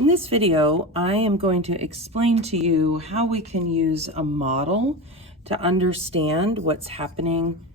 In this video, I am going to explain to you how we can use a model to understand what's happening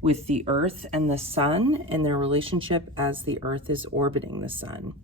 with the Earth and the Sun and their relationship as the Earth is orbiting the Sun.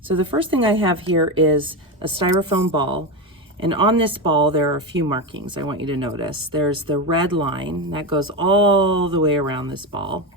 So the first thing I have here is a styrofoam ball, and on this ball there are a few markings I want you to notice. There's the red line that goes all the way around this ball,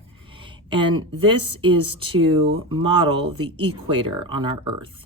and this is to model the equator on our Earth.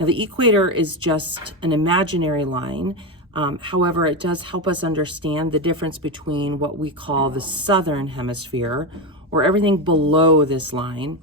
Now the equator is just an imaginary line. However, it does help us understand the difference between what we call the southern hemisphere, or everything below this line,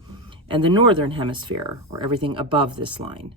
and the northern hemisphere, or everything above this line.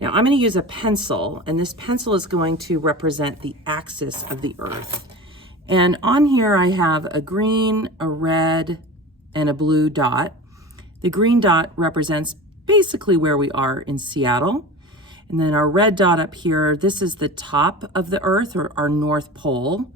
Now I'm going to use a pencil, and this pencil is going to represent the axis of the Earth. And on here I have a green, a red, and a blue dot. The green dot represents basically where we are in Seattle. And then our red dot up here, this is the top of the Earth, or our North Pole.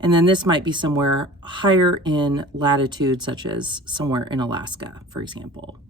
And then this might be somewhere higher in latitude, such as somewhere in Alaska, for example.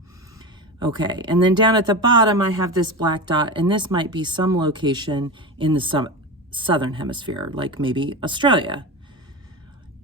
Okay, and then down at the bottom, I have this black dot, and this might be some location in the southern hemisphere, like maybe Australia.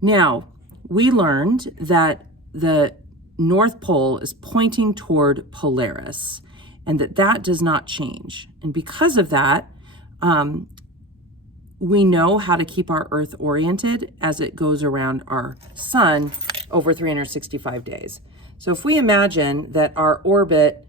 Now, we learned that the North Pole is pointing toward Polaris, and that does not change. And because of that, we know how to keep our Earth oriented as it goes around our Sun over 365 days. So if we imagine that our orbit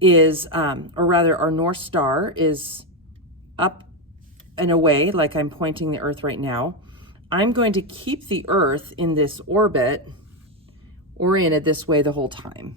is, or rather our North Star is up and away, like I'm pointing the Earth right now, I'm going to keep the Earth in this orbit oriented this way the whole time.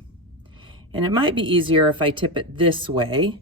And it might be easier if I tip it this way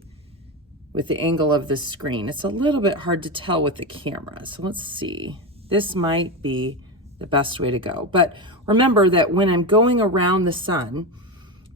with the angle of the screen. It's a little bit hard to tell with the camera. So let's see. This might be the best way to go. But remember that when I'm going around the Sun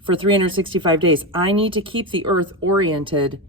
for 365 days, I need to keep the Earth oriented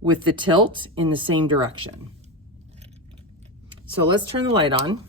with the tilt in the same direction. So let's turn the light on.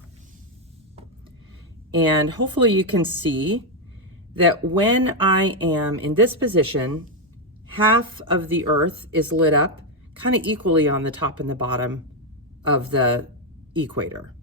And hopefully you can see that when I am in this position, half of the Earth is lit up kind of equally on the top and the bottom of the equator.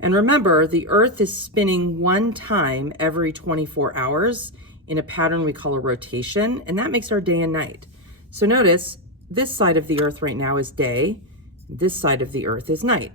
And remember, the Earth is spinning one time every 24 hours in a pattern we call a rotation, and that makes our day and night. So notice this side of the Earth right now is day, this side of the Earth is night.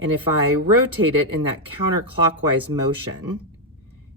And if I rotate it in that counterclockwise motion,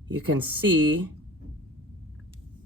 you can see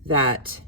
that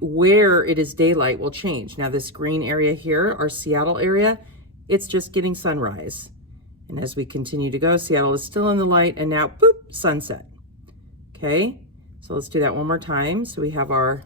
where it is daylight will change. Now this green area here, our Seattle area, it's just getting sunrise. And as we continue to go, Seattle is still in the light, and now, boop, sunset. Okay, so let's do that one more time. So we have our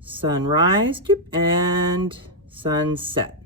sunrise, doop, and sunset.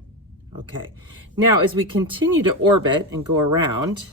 Okay, now as we continue to orbit and go around,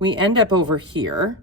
we end up over here,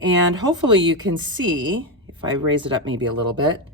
and hopefully you can see, if I raise it up maybe a little bit,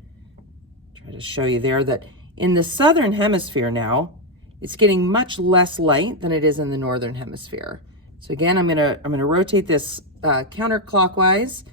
try to show you there, that in the southern hemisphere now, it's getting much less light than it is in the northern hemisphere. So again, I'm gonna rotate this counterclockwise,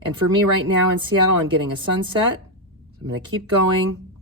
and for me right now in Seattle, I'm getting a sunset. So I'm gonna keep going.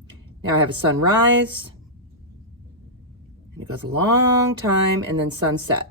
Now I have a sunrise, and it goes a long time, and then sunset.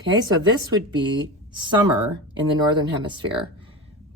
Okay, so this would be summer in the northern hemisphere.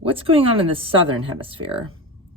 What's going on in the southern hemisphere?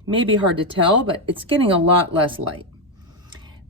Maybe hard to tell, but it's getting a lot less light.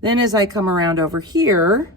Then as I come around over here,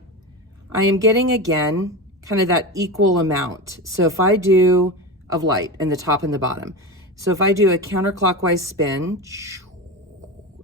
I am getting again kind of that equal amount. So if I do of light in the top and the bottom. So if I do a counterclockwise spin,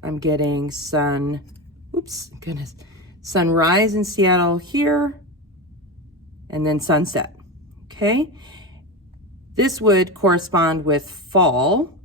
I'm getting sunrise in Seattle here, and then sunset. Okay, this would correspond with fall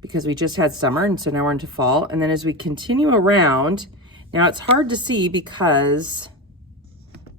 because we just had summer, and so now we're into fall. And then as we continue around, now it's hard to see because,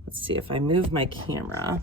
let's see if I move my camera.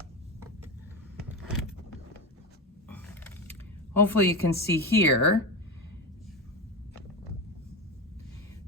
Hopefully you can see here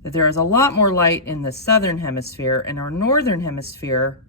that there is a lot more light in the southern hemisphere, and our northern hemisphere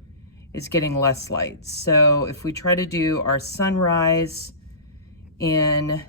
is getting less light. So if we try to do our sunrise in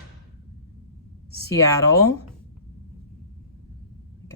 Seattle,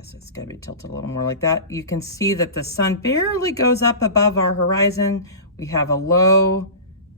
guess it's got to be tilted a little more like that. You can see that the sun barely goes up above our horizon. We have a low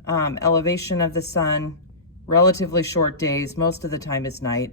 elevation of the sun, relatively short days. Most of the time is night,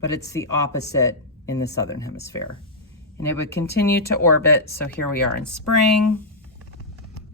but it's the opposite in the southern hemisphere. And it would continue to orbit. So here we are in spring,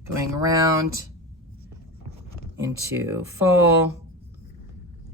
going around into fall,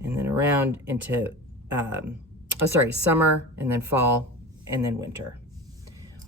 and then around into, summer, and then fall, and then winter.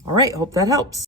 All right, hope that helps.